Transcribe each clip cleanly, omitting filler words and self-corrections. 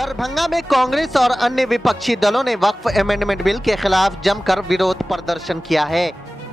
दरभंगा में कांग्रेस और अन्य विपक्षी दलों ने वक्फ अमेंडमेंट बिल के खिलाफ जमकर विरोध प्रदर्शन किया है,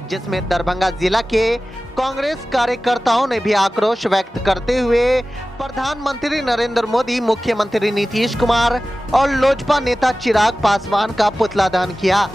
जिसमें दरभंगा जिला के कांग्रेस कार्यकर्ताओं ने भी आक्रोश व्यक्त करते हुए प्रधानमंत्री नरेंद्र मोदी, मुख्यमंत्री नीतीश कुमार और लोजपा नेता चिराग पासवान का पुतला दहन किया।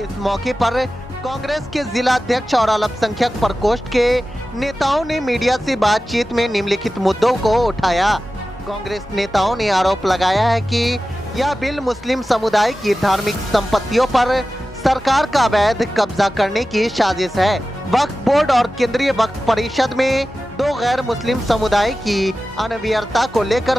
इस मौके पर कांग्रेस के जिला अध्यक्ष और अल्पसंख्यक प्रकोष्ठ के नेताओं ने मीडिया से बातचीत में निम्नलिखित मुद्दों को उठाया। कांग्रेस नेताओं ने आरोप लगाया है कि यह बिल मुस्लिम समुदाय की धार्मिक संपत्तियों पर सरकार का अवैध कब्जा करने की साजिश है। वक्फ बोर्ड और केंद्रीय वक्फ परिषद में दो गैर मुस्लिम समुदाय की अनवियरता को लेकर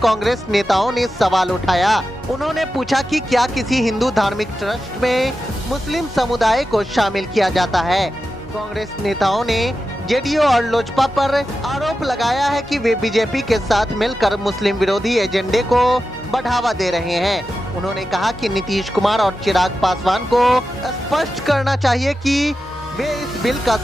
कांग्रेस नेताओं ने सवाल उठाया। उन्होंने पूछा कि क्या किसी हिंदू धार्मिक ट्रस्ट में मुस्लिम समुदाय को शामिल किया जाता है। कांग्रेस नेताओं ने जेडीयू और लोजपा पर आरोप लगाया है कि वे बीजेपी के साथ मिलकर मुस्लिम विरोधी एजेंडे को बढ़ावा दे रहे हैं। उन्होंने कहा कि नीतीश कुमार और चिराग पासवान को स्पष्ट करना चाहिए कि वे इस बिल का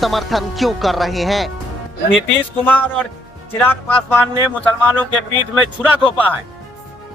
समर्थन क्यों कर रहे हैं। नीतीश कुमार और चिराग पासवान ने मुसलमानों के पीठ में छुरा घोंपा है।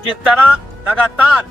जिस तरह लगातार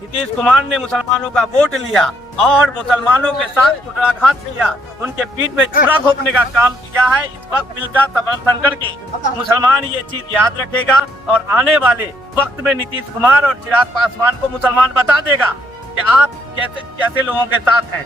नीतीश कुमार ने मुसलमानों का वोट लिया और मुसलमानों के साथ कुटराघात किया, उनके पीठ में छुरा घोंपने का काम किया है। इस वक्त बिल का समर्थन करके मुसलमान ये चीज याद रखेगा और आने वाले वक्त में नीतीश कुमार और चिराग पासवान को मुसलमान बता देगा कि आप कैसे कैसे लोगों के साथ हैं।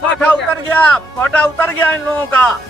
खोटा उतर गया इन लोगों का,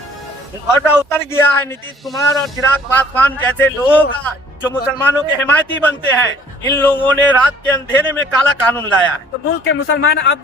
खोटा उतर गया है। नीतीश कुमार और चिराग पासवान जैसे लोग जो मुसलमानों के हिमायती बनते हैं, इन लोगों ने रात के अंधेरे में काला कानून लाया है। तो मुल्क के मुसलमान अब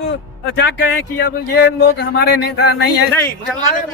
जाग गए हैं कि अब ये लोग हमारे नेता नहीं है। नहीं, मुसलमानों के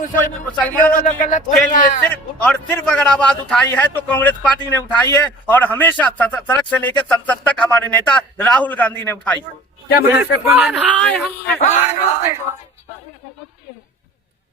लिए सिर्फ अगर आवाज उठाई है तो कांग्रेस पार्टी ने उठाई है और हमेशा सड़क से लेकर संसद तक हमारे नेता राहुल गांधी ने उठाई है। क्या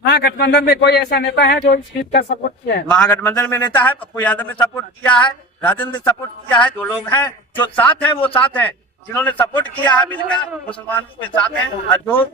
महागठबंधन में कोई ऐसा नेता है जो इस बिल का सपोर्ट किया है? महागठबंधन में नेता है, पप्पू यादव ने सपोर्ट किया है, राजेंद्र ने सपोर्ट किया है। जो लोग हैं जो साथ हैं वो साथ हैं, जिन्होंने सपोर्ट किया है बिल का मुसलमानों के साथ हैं, और जो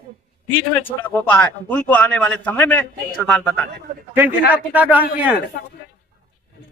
बीच में छुरा घोंपा है उनको आने वाले समय में मुसलमान बता दें।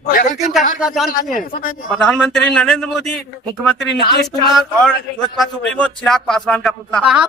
प्रधानमंत्री नरेंद्र मोदी, मुख्यमंत्री नीतीश कुमार और लोजपा सुप्रीमो चिराग पासवान का पुतला। कहाँ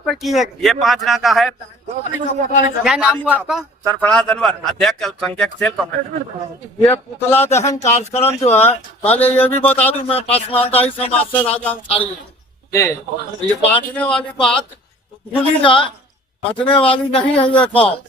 पर की है? ये 5 का है। क्या नाम हुआ आपका? सरफराज अनवर, अध्यक्ष अल्पसंख्यक सेल कांग्रेस। ये पुतला दहन कार्यक्रम जो है, पहले ये भी बता दूं, मैं पासवानदाई समाज से राजा अंसारी हूँ। ये बांटने वाली बात भूली जाए, बचने वाली नहीं है। ये कौन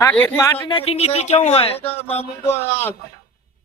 बांटने की नीति क्यों है?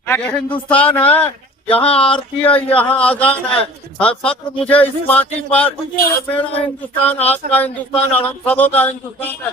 ये हिंदुस्तान है, यहाँ आरती है, यहाँ आजान है। फक्र मुझे इस पार्टी पर, मेरा हिंदुस्तान, आपका हिंदुस्तान और हम सबों का हिंदुस्तान है।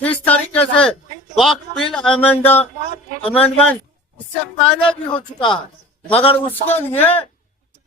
किस तरीके से वक्फ बिल अमेंडमेंट इससे पहले भी हो चुका है, मगर उसके लिए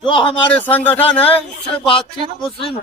जो हमारे संगठन है उससे बातचीत, मुस्लिम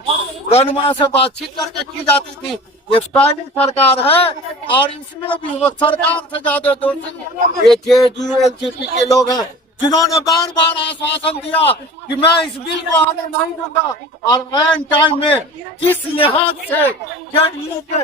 रहनुमा से बातचीत करके की जाती थी। ये पहली सरकार है और इसमें भी वो सरकार से ज्यादा दोषी ये जेडीयू एलजेपी के लोग हैं, जिन्होंने बार बार आश्वासन दिया कि मैं इस बिल को आने नहीं दूंगा, और एन टाइम में किस लिहाज से जेडीयू के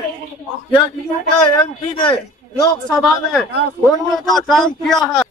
एमपी ने लोकसभा में बोलने का काम किया है।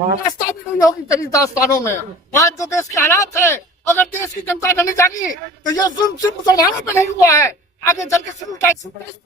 रास्ता भी नहीं होगी तेरी दास्तानों में। आज जो देश के हालात है, अगर देश की जनता नहीं जागी तो ये जुल्म सिर्फ मुसलमानों पे नहीं हुआ है, आगे चल के सिर्फ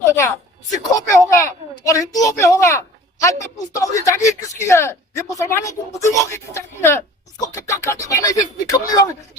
होगा, सिखों पे होगा और हिंदुओं पे होगा। आज मैं पूछता हूँ, ये जागीर किसकी है? ये मुसलमानों की, बुजुर्गों की जागीर है। उसको कितना करने वाले ये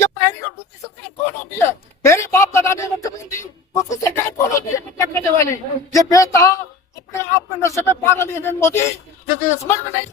पहली और दूसरी सरकार कौन होती है? मेरे बाप दादा ने जमीन दी, दूसरी सरकार कौन होती है कितना करने वाली? ये बेटा अपने आप में नशे में पागल नरेंद्र मोदी, जैसे समझ में नहीं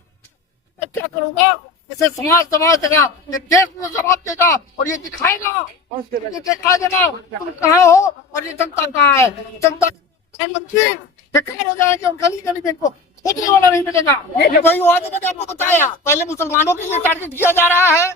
क्या करूंगा, इसे समाज देगा, ये देश में जवाब देगा और ये दिखाएगा, ये दिखा देगा तुम कहाँ हो और ये जनता कहाँ है। जनता प्रधानमंत्री बेकार हो जाएंगे और गली गली में इनको खोजने वाला नहीं मिलेगा। वही वादे मैंने आपको बताया, पहले मुसलमानों के लिए टारगेट किया जा रहा है,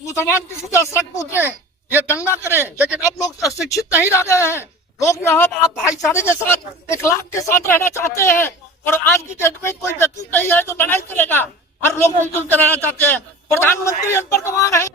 मुसलमान किसी तरह सड़क पे उतरे, ये दंगा करे, लेकिन अब लोग शिक्षित नहीं रह गए हैं। लोग यहाँ आप भाईचारे के साथ, इखलाक के साथ रहना चाहते हैं, और आज की डेट में कोई व्यक्ति नहीं है जो लड़ाई करेगा और लोग मिलजुल कर रहना चाहते हैं। प्रधानमंत्री अनपढ़ गंवार है,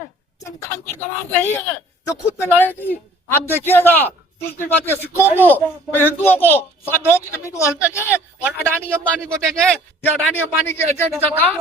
जनता अनपढ़ गंवार नहीं है जो खुद में लड़ेगी। आप देखिएगा दूसरी बात ये सिखों को फिर हिंदुओं को साधुओं की जमीन को हल्पेंगे और अडानी अंबानी को देंगे। ये अडानी अंबानी की एजेंट सरकार,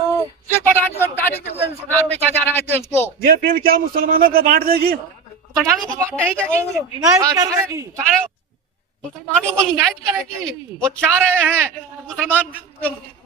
सिर्फ अडानी अंबानी के लिए सरकार में क्या जा रहा है देश को। ये बिल क्या मुसलमानों को बांट देगी? मुसलमानों को बात नहीं देगी, यूनाइट कर देगी। सारे मुसलमानों को यूनाइट करेगी। वो चाह रहे हैं मुसलमान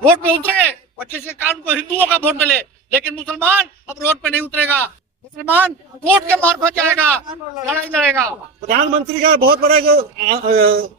वोट में उतरे और जिसके कारण को हिंदुओं का वोट मिले, लेकिन मुसलमान अब रोड पे नहीं उतरेगा। मुसलमान कोर्ट के मार्फत जाएगा, लड़ाई लड़ेगा। प्रधानमंत्री का बहुत बड़ा जो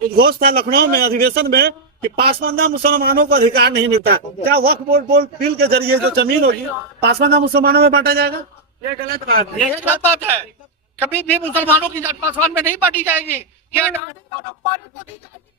उद्घोष था लखनऊ में अधिवेशन में कि पासमानदा मुसलमानों को अधिकार नहीं मिलता। क्या वक्फ बोर्ड बिल के जरिए जो जमीन होगी पासमानदा मुसलमानों में बांटा जाएगा? ये गलत बात है। ये गलत बात है। कभी भी मुसलमानों की जात पासवान में नहीं बांटी जाएगी। ये अडानी अंबानी को दी जाएगी।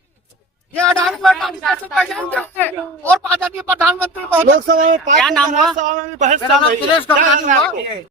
ये अडानी अंबानी का एजेंट है और आजादी प्रधानमंत्री महोदय। लोकसभा में क्या नाम हुआ? बहस चल मेरा नाम रही है। सुरेश क्या कमलानी हुआ। नाम है?